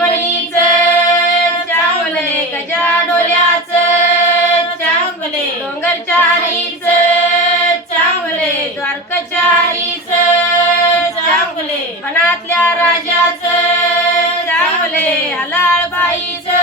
मणीचं चांगले गजा डोल्याचं चांगले डोंगरचारीचं चांगले द्वारकाचारीचं चांगले मनातल्या राजाचं चांगले हलाळबाईचं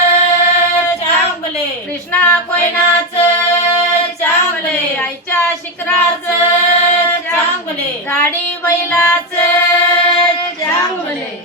चांगले कृष्णा कोयनाचं चांगले आईच्या शिखराचं चांगले गाडी बैलाचं चांगले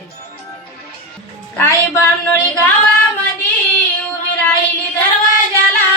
काही बामनोळी गावामध्ये उभी राहिली दरवाजाला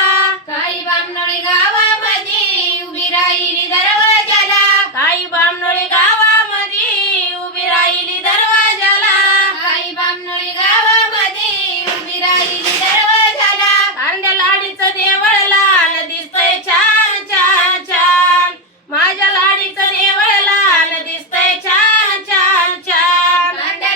काही बामनोळी गावामध्ये उभी राहिली दरवाजाला काही बामनोळी गावामध्ये उभी राहिली दरवाजाला काही बामनोळी गावामध्ये उभी राहिली दरवाजाला कांद्या लाडीचं देवळ लाल दिसतंय छान छान छान माझ्या लाडीचं देवळ लाल दिसतंय छान छान छान कांद्या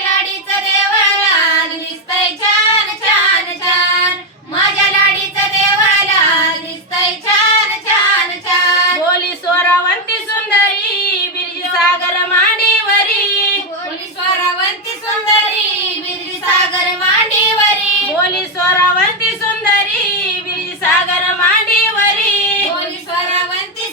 लाडीचं देवळ लाल दिसतंय छान छान छान माझ्या लाडीचं देवळ लाल दिसतंय छान छान छान बोली स्वरावंती सुंदरी बिरजी सागर मांडीवरी बोली स्वरावंती सुंदरी बिरजी सागर मांडीवरी बोली स्वरावंती सुंदरी बिरजी सागर मांडीवरी बोली स्वरावंती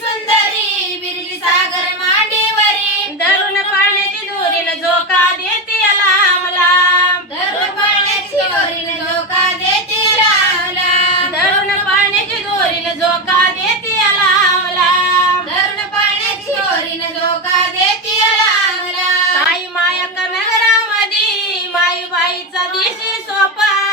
सुंदरी बिरजी सागर मांडीवरी धरून पाण्याची दोरीनं झोका देते लांब लांब धरून पाण्याची दोरीनं झोका देते लांब लांब धरून पाण्याची दोरीनं झोका देते लांब लांब धरून पाण्याची दोरीनं झोका देते लांब लांब काही माया नगरामध्ये माईबाईचा दिशी सोपा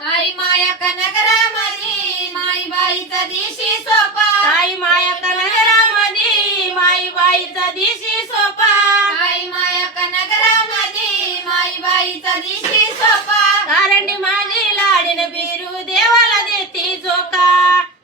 काही माया नगरामध्ये माईबाईचा दिशी सोपा काही माया नगरामध्ये माईबाईचा दिशी सोपा काही माया नगरामध्ये माईबाईचा दिशी सोपा कारंडी माझी लाडीन बिरू देवाला देती झोका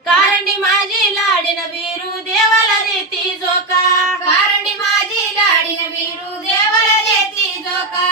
कारंडी माझी लाडीन बिरू देवाला देती झोका कारंडी माझी लाडीन बिरू देवाला देती झोका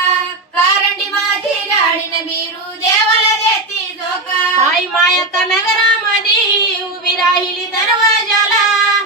कारंडी माझी लाडीन बिरू देवाला देती झोका काही माया नगरामध्ये उभी राहिली दरवाजाला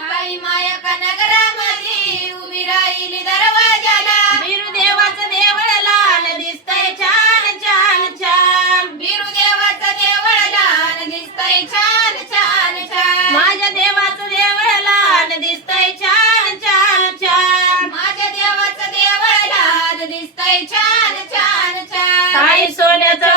काही माया नगरामध्ये उभी राहिली दरवाजाला बिरू देवाचं देवळ लाल दिसतंय छान छान छान बिरू देवाचं देवळ लाल दिसतंय छान छान छान माझ्या देवाचं देवळ लाल दिसतंय छान छान छान माझ्या देवाचं देवळ लाल दिसतंय छान छान छान काही सोन्याचा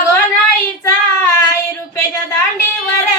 गोनाईचा आई रुपयाच्या दांडीवर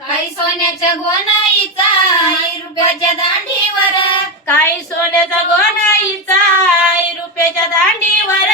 काही सोन्याच्या गोनाईचा आई रुपयाच्या दांडीवर काही सोन्याचा गोनाईचा आई रुपयाच्या दांडीवर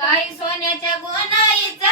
काही सोन्याच्या गोनाईचा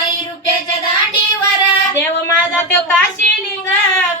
आई रुपयाच्या दांडीवर देव माझा तो काशीलिंग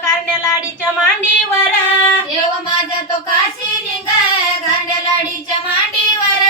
कारण्या लाडीच्या मांडीवर देव माझा तो काशीलिंग कारण्या लाडीच्या मांडीवर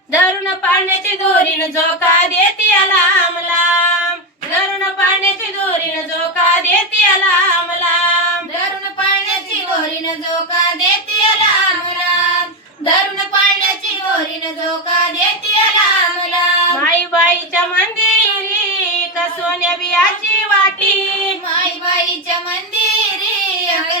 धरून पाण्याची दोरीनं झोका देते लांब लांब धरून पाण्याची दोरीनं झोका देते लांब लांब धरून पाण्याची दोरीनं झोका देते लांब लांब धरून पाण्याची दोरीनं झोका देते लांब लांब माईबाईच्या मंदिरी का सोन्या बियाची वाटी माईबाईच्या मंदिरी का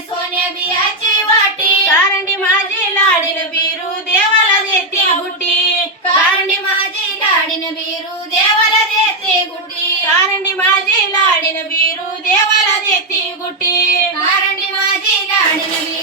सोन्या बियाची वाटी कारंडी माझी लाडीन बिरू देवाला देते गुटी कारंडी माझी लाडीन बिरू देवाला देते गुटी कारंडी माझी लाडीन बिरू देवाला देते गुटी कारंडी माझी लाडीन